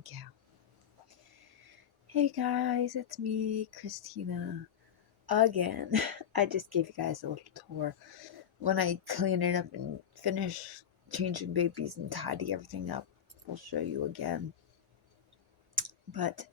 we go. Hey guys, it's me, Christina, again. I just gave you guys a little tour. When I clean it up and finish changing babies and tidy everything up, we'll show you again. But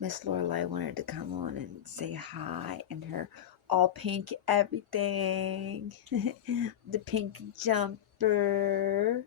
Miss Loralie wanted to come on and say hi in her all pink everything. The pink jumper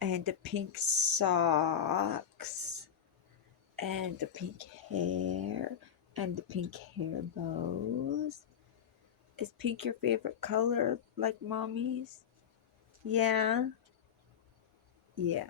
and the pink socks. And the pink hair and the pink hair bows. Is pink your favorite color, like mommy's? Yeah? Yeah.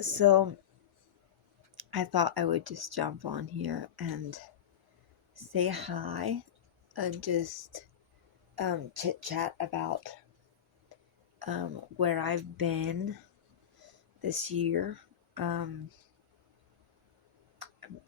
So I thought I would just jump on here and say hi and just chit chat about where I've been this year.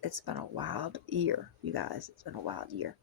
It's been a wild year, you guys. It's been a wild year.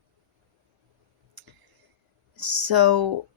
So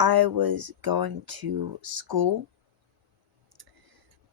I was going to school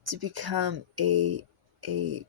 to become a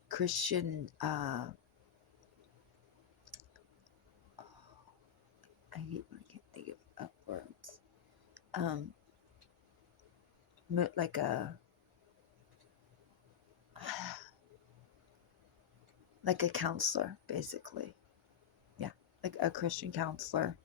Christian. I hate when I can't think of words. Um, like like a counselor, basically. Yeah, like a Christian counselor.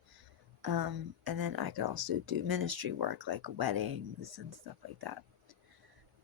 And then I could also do ministry work, like weddings and stuff like that.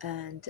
And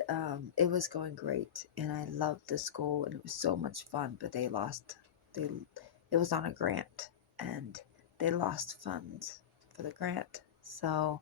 it was going great, and I loved the school, and it was so much fun. But they lost. It was on a grant, and they lost funds for the grant. So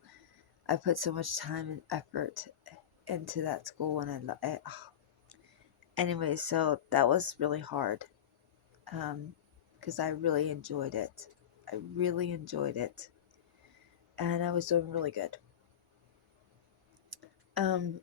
I put so much time and effort into that school, and I love it. Anyway, so that was really hard because I really enjoyed it. I really enjoyed it, and I was doing really good. Oh,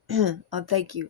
thank you,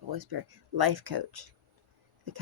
Holy Spirit. Life coach, the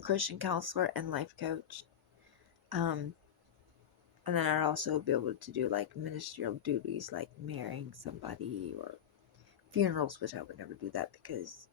Christian counselor, and life coach. Um, and then I'd also be able to do like ministerial duties, like marrying somebody or funerals, which I would never do that because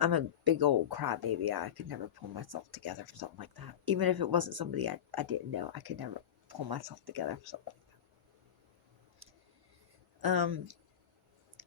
I'm a big old crybaby. I could never pull myself together for something like that. Even if it wasn't somebody I didn't know, I could never pull myself together for something like that.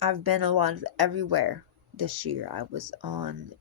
I've been a lot of everywhere this year. I was on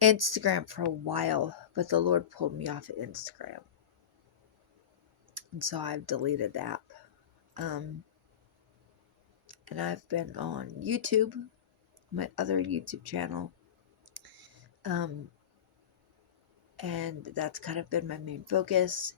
Instagram for a while, but the Lord pulled me off of Instagram. And so I've deleted the app. And I've been on YouTube, my other YouTube channel. And that's kind of been my main focus.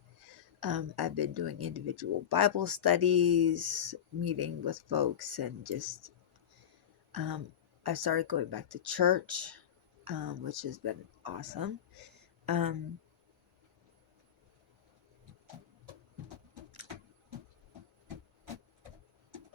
I've been doing individual Bible studies, meeting with folks, and just I started going back to church, which has been awesome.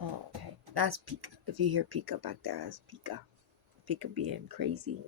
Oh, okay. That's Pika. If you hear Pika back there, that's Pika. Pika being crazy.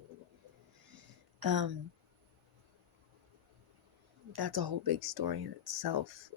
That's a whole big story in itself.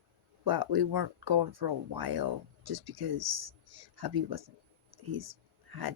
Well, we weren't going for a while just because hubby wasn't, he's had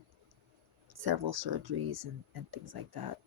several surgeries and things like that.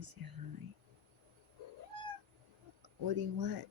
Say hi. What do you want?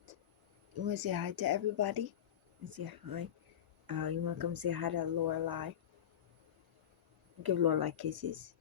You want to say hi to everybody? And say hi. You want to come say hi to Loralie? Give Loralie kisses.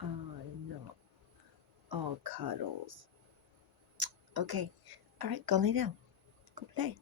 Oh, no. Oh, cuddles. Okay. All right, go lay down. Go play.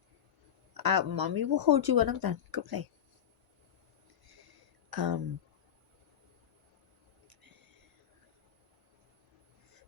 Mommy will hold you when I'm done. Go play.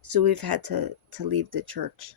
So we've had to leave the church.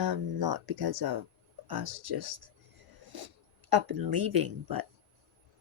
Not because of us just up and leaving, but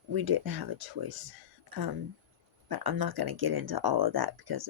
we didn't have a choice. But I'm not going to get into all of that because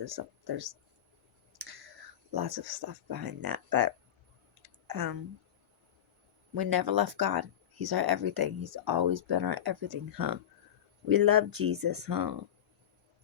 there's lots of stuff behind that. But we never left God. He's our everything. He's always been our everything, huh? We love Jesus, huh?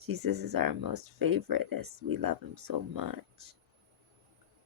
Jesus is our most favorite. We love him so much.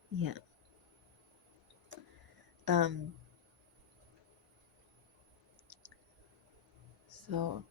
Yeah. Um, so,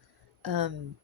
um,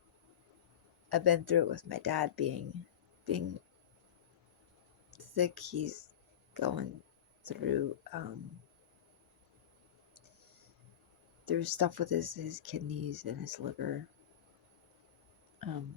I've been through it with my dad being sick. He's going through through stuff with his kidneys and his liver,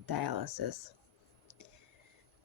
dialysis.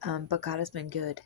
But God has been good.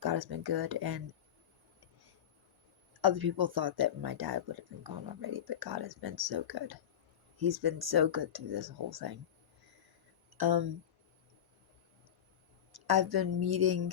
God has been good, and other people thought that my dad would have been gone already, but God has been so good. He's been so good through this whole thing. Um, I've been meeting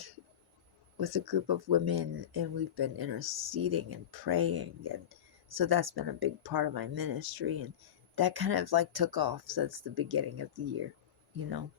with a group of women, and we've been interceding and praying, and so that's been a big part of my ministry, and that kind of like took off since the beginning of the year, you know.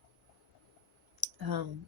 Um,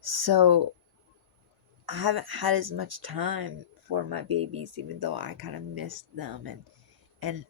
so I haven't had as much time for my babies, even though I kind of missed them, and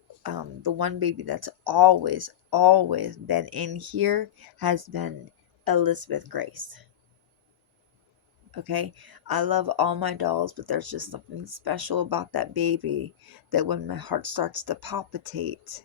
the one baby that's always been in here has been Elizabeth Grace. Okay, I love all my dolls, but there's just something special about that baby that when my heart starts to palpitate,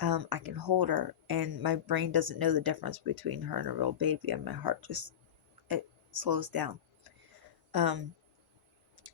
I can hold her, and my brain doesn't know the difference between her and a real baby, and my heart just it slows down. Um,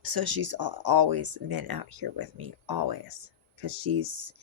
so she's always been out here with me, always, because she's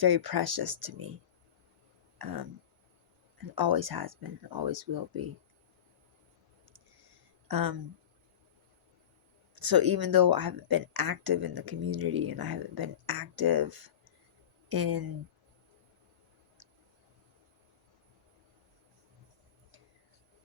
very precious to me, and always has been, and always will be. Um, so even though I haven't been active in the community, and I haven't been active in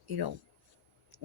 you know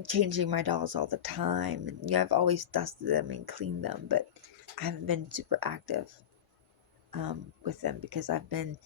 changing my dolls all the time, and I've always dusted them and cleaned them, but I haven't been super active with them because I've been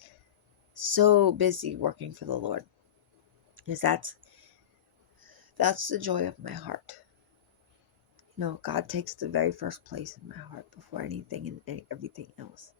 so busy working for the Lord, because that's the joy of my heart. God takes the very first place in my heart before anything and everything else.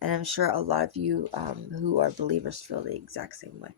And I'm sure a lot of you who are believers feel the exact same way.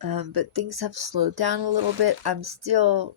But things have slowed down a little bit. I'm still,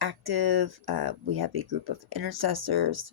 active. We have a group of intercessors,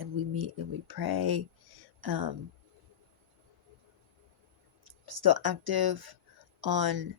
and we meet and we pray. Um, Still active on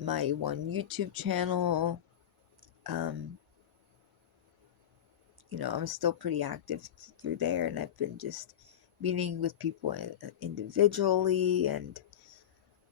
my one YouTube channel. Um, I'm still pretty active through there, and I've been just meeting with people individually, and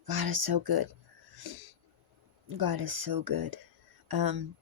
God is so good. God is so good. Um,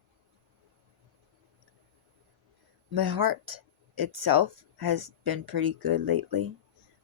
my heart itself has been pretty good lately.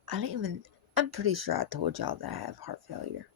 I'm pretty sure I told y'all that I have heart failure.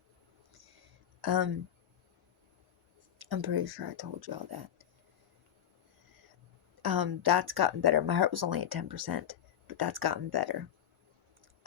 Um, I'm pretty sure I told y'all that. That's gotten better. My heart was only at 10%, but that's gotten better.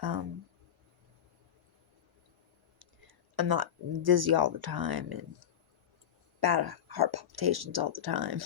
Um, I'm not dizzy all the time and bad heart palpitations all the time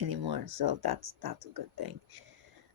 anymore, so that's a good thing.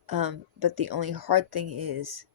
But the only hard thing is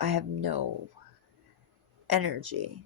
I have no energy.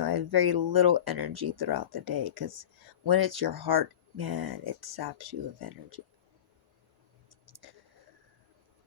I have very little energy throughout the day, because when it's your heart, man, it saps you of energy.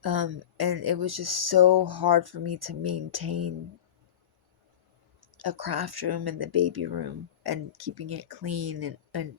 And it was just so hard for me to maintain a craft room in the baby room and keeping it clean and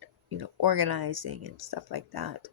organizing and stuff like that.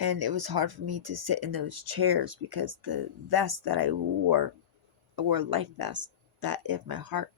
And it was hard for me to sit in those chairs because the vest that I wore a life vest that if my heart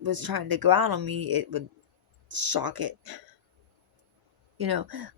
was trying to go out on me, it would shock it.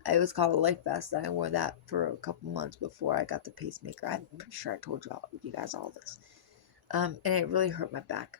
I was called a life vest, and I wore that for a couple months before I got the pacemaker. I'm pretty sure I told you guys all this. And it really hurt my back.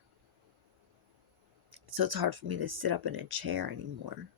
So it's hard for me to sit up in a chair anymore.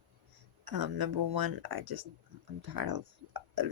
Number one, I'm tired of,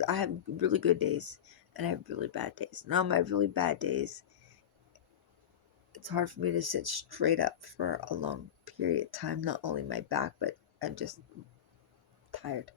I have really good days and I have really bad days. And on my really bad days, it's hard for me to sit straight up for a long period of time. Not only my back, but I'm just tired.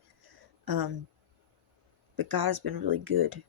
But God has been really good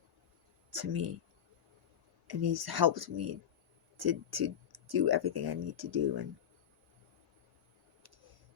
to me, and He's helped me to do everything I need to do, and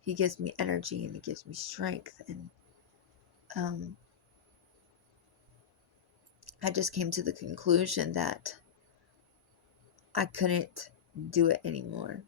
He gives me energy and he gives me strength. And I just came to the conclusion that I couldn't do it anymore.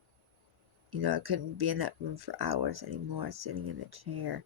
You know, I couldn't be in that room for hours anymore, sitting in a chair.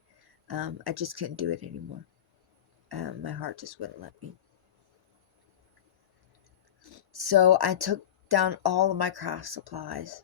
I just couldn't do it anymore. My heart just wouldn't let me. So I took down all of my craft supplies,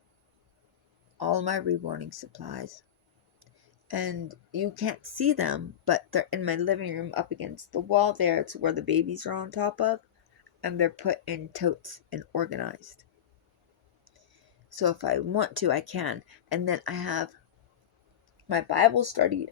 all of my reborning supplies. And you can't see them, but they're in my living room up against the wall there. It's where the babies are on top of. And they're put in totes and organized. So if I want to, I can. And then I have my Bible study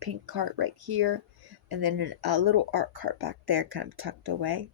pink cart right here, and then a little art cart back there, kind of tucked away.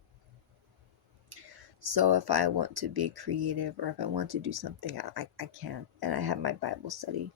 So if I want to be creative or if I want to do something, I can. And I have my Bible study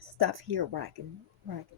stuff here where I can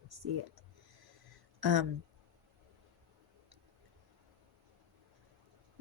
see it.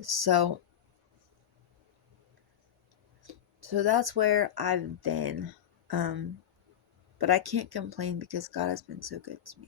So that's where I've been. But I can't complain because God has been so good to me.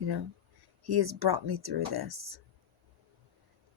You know, He has brought me through this.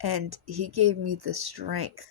And He gave me the strength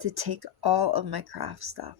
to take all of my craft stuff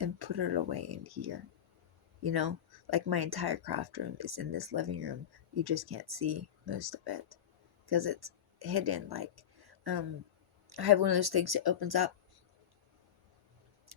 and put it away in here. You know, like my entire craft room is in this living room. You just can't see most of it because it's hidden. Like, I have one of those things that opens up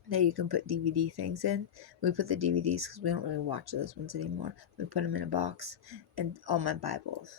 that you can put DVD things in. We put the DVDs because we don't really watch those ones anymore. We put them in a box, and all my Bibles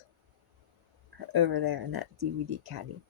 are over there in that DVD caddy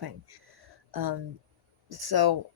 thing. So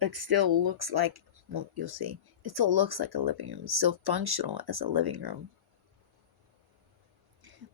it still looks like, well, you'll see. It still looks like a living room. It's still functional as a living room.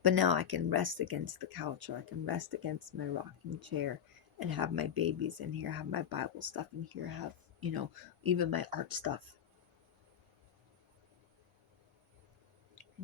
But now I can rest against the couch, or I can rest against my rocking chair and have my babies in here, have my Bible stuff in here, have, you know, even my art stuff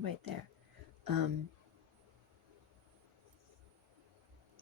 right there.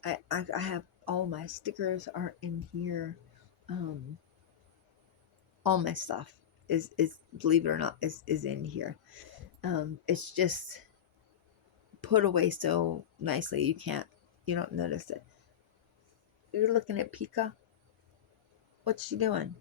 I have all my stickers are in here. All my stuff is believe it or not, is in here. It's just put away so nicely you don't notice it. You're looking at Pika. What's she doing?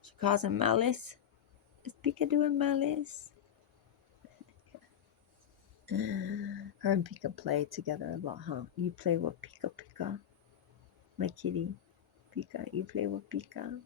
She causing malice? Is Pika doing malice? Her and Pika play together a lot, huh? You play with Pika Pika, my kitty. Pika, you play with Pika.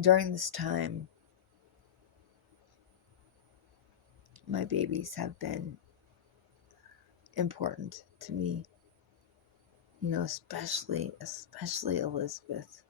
During this time, my babies have been important to me. You know, especially Elizabeth.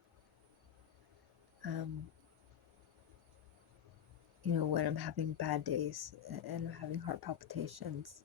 You know, when I'm having bad days and I'm having heart palpitations,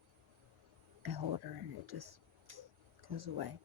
I hold her and it just goes away.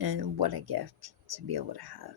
And what a gift to be able to have,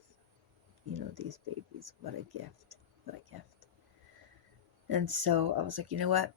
you know, these babies. What a gift. What a gift. And so I was like, you know what?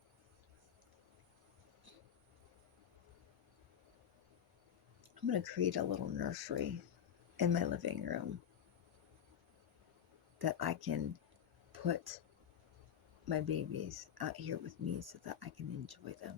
I'm going to create a little nursery in my living room that I can put my babies out here with me so that I can enjoy them,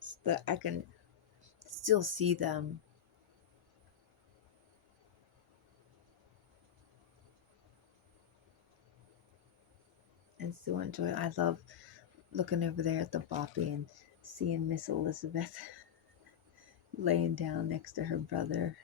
so that I can still see them and still enjoy it. I love looking over there at the Boppy and seeing Miss Elizabeth laying down next to her brother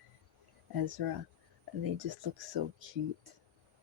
Ezra, and they just look so cute.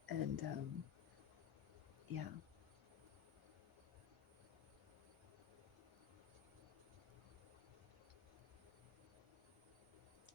And yeah,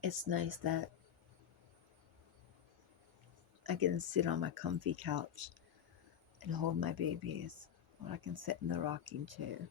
it's nice that I can sit on my comfy couch and hold my babies, or I can sit in the rocking chair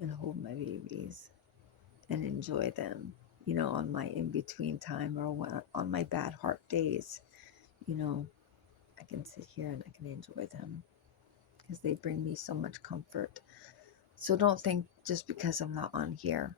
and hold my babies and enjoy them, you know, on my in-between time, or on my bad heart days. You know, I can sit here and I can enjoy them because they bring me so much comfort, So don't think just because I'm not on here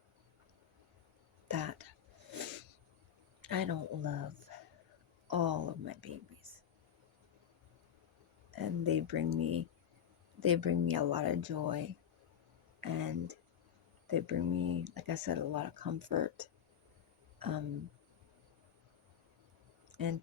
that I don't love all of my babies. And they bring me a lot of joy, and they bring me, like I said, a lot of comfort, and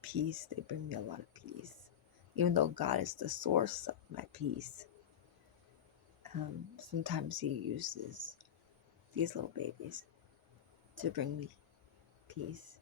peace. They bring me a lot of peace. Even though God is the source of my peace, sometimes He uses these little babies to bring me peace.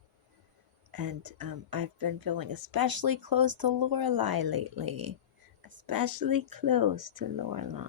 And I've been feeling especially close to Loralie lately. Especially close to Loralie.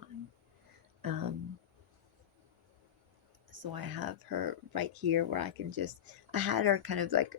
So I have her right here where I can just, I had her kind of like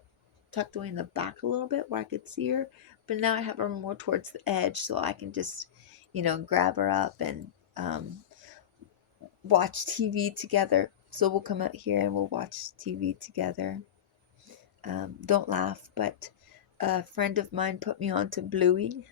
tucked away in the back a little bit where I could see her, but now I have her more towards the edge so I can just, grab her up and watch TV together. So we'll come out here and we'll watch TV together. Don't laugh, but a friend of mine put me on to Bluey.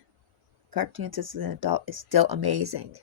Cartoons as an adult is still amazing.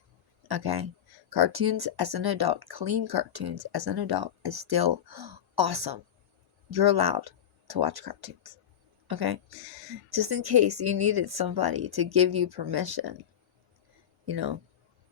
Okay? Cartoons as an adult, clean cartoons as an adult is still awesome. You're allowed to watch cartoons. Okay? Just in case you needed somebody to give you permission.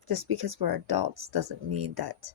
Just because we're adults doesn't mean that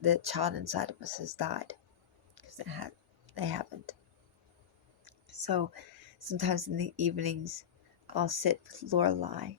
the child inside of us has died. Because they haven't. So sometimes in the evenings, I'll sit with Lorelai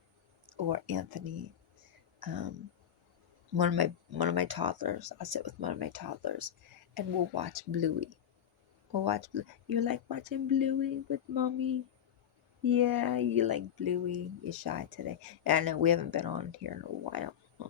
or Anthony, one of my toddlers. I'll sit with one of my toddlers, and we'll watch Bluey. You like watching Bluey with mommy? Yeah, you like Bluey. You're shy today. And I know we haven't been on here in a while. Huh?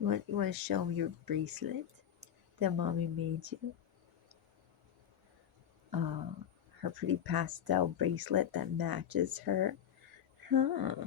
You want to show me your bracelet that mommy made you? Her pretty pastel bracelet that matches her. Huh.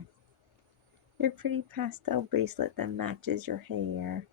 Your pretty pastel bracelet that matches your hair.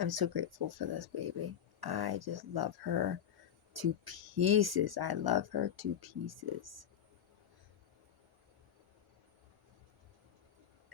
I'm so grateful for this baby. I just love her to pieces. I love her to pieces.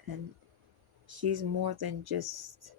And she's more than just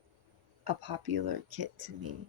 a popular kit to me.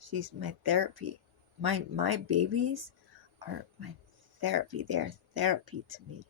She's my therapy. My babies are my therapy. They're therapy to me.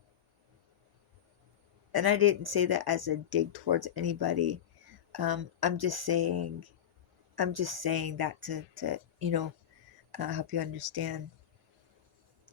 And I didn't say that as a dig towards anybody. I'm just saying that to help you understand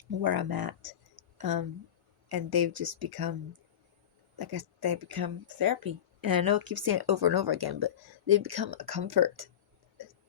where I'm at. And they've just become, they become therapy. And I know I keep saying it over and over again, but they've become a comfort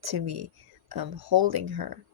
to me. Holding her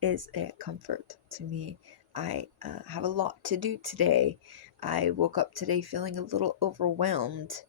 is a comfort to me. I have a lot to do today. I woke up today feeling a little overwhelmed,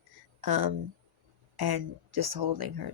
and just holding her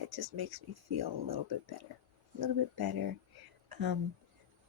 it just makes me feel a little bit better.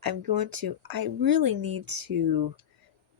I really need to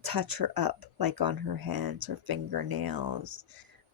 touch her up, like on her hands, her fingernails.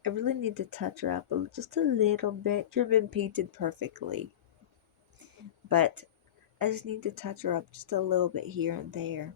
I really need to touch her up just a little bit. You've been painted perfectly, but I just need to touch her up just a little bit here and there.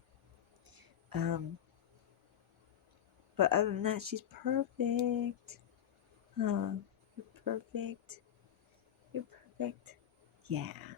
But other than that, she's perfect. Huh? You're perfect. You're perfect. Yeah.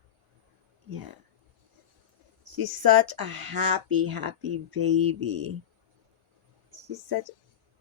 Yeah. She's such a happy baby. She's such.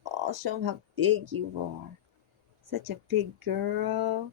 Oh, show him how big you are. Such a big girl.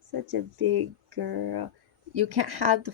Such a big girl. You can't have the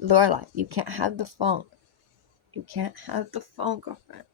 Lorelai. You can't have the phone. You can't have the phone, girlfriend.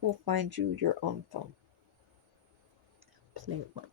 We'll find you your own phone. Play one.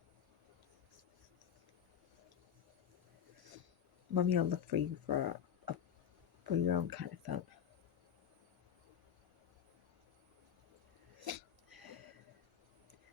Mommy will look for you for your own kind of phone.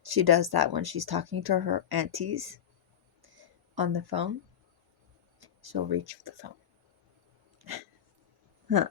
She does that when she's talking to her aunties on the phone. She'll reach for the phone. Huh?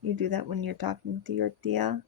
You do that when you're talking to your tia?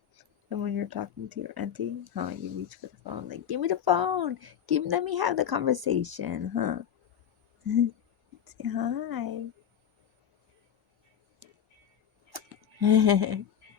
And when you're talking to your auntie, huh? You reach for the phone, like, give me the phone. Let me have the conversation, huh? Say hi.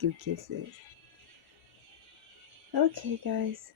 Give kisses. Okay, guys.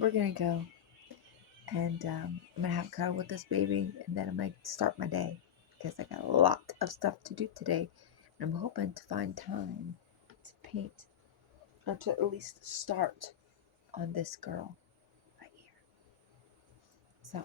We're gonna go. And I'm gonna have a cuddle with this baby, and then I'm gonna start my day because I got a lot of stuff to do today, and I'm hoping to find time to paint or to at least start on this girl right here. So,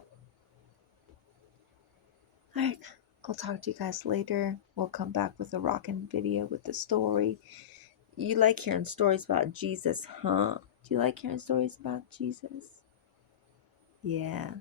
all right, I'll talk to you guys later. We'll come back with a rockin' video with the story. You like hearing stories about Jesus, huh? Do you like hearing stories about Jesus? Yeah.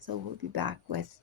So we'll be back with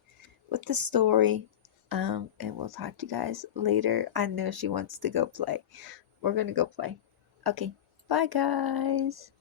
the story. And we'll talk to you guys later. I know she wants to go play. We're gonna go play. Okay. Bye guys.